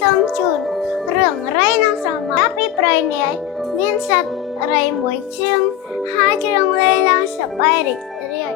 សូមជូនរឿងរ៉ៃនិងស្រមោលពីព្រៃនេះមានសត្វរ៉ៃមួយជើងហើយជ្រងលេងឡើងសប្បាយរីករាយ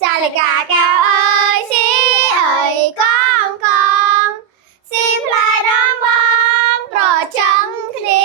សាលិកាកែវអើយស៊ីអើយកងកងស៊ីផ្លែរំបងប្រចាំគ្នា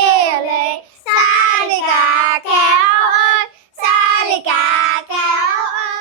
លេងសាលិកាកែវអើយសាលិកាកែវអើ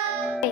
យ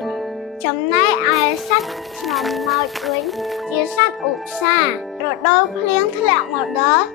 ចំណែកឯសត្វស្នំម៉ោចវិញជាសត្វឧស្សាហ៍រដូវភ្លៀងធ្លាក់មកដល់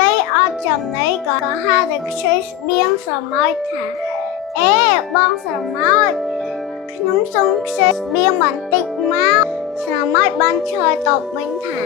រៃអត់ចំណីក៏ហៅតែខ្ចីស្បៀងស្រមោចថាអេបងស្រមោចខ្ញុំសូមខ្ចីស្បៀងបន្តិចមកស្រមោចបានឆ្លើយតបវិញថា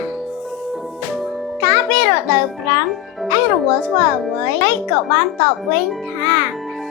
កាលពីរដូវប្រាំងឯងរវល់ធ្វើអ្វីហើយក៏បានតបវិញថា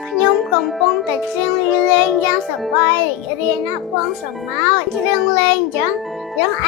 ខ្ញុំកំពុងតែច្រៀងលេងយ៉ាងសប្បាយរីករាយណាស់បងស្រមោចច្រៀងលេងអញ្ចឹង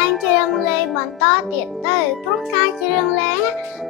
ឯងច្រៀងលេងបន្តទៀតទៅព្រោះការច្រៀងលេង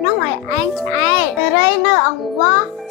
នោះឲ្យឯងឆ្អែតរៃនៅអង្វរ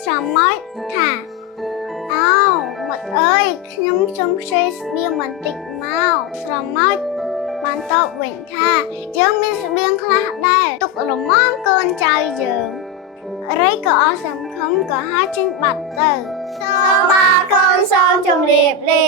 ស្រមោចថាអោមិត្តអើយខ្ញុំសូមខ្ចីស្បៀងបន្តិចមកស្រមោចបានតបវិញថាយើងមានស្បៀងខ្លះដែរទុករមងកូនចៅយើងរៃក៏អស់សង្ឃឹមក៏ហើរចេញបាត់ទៅសូមអរគុណសូមជម្រាបលា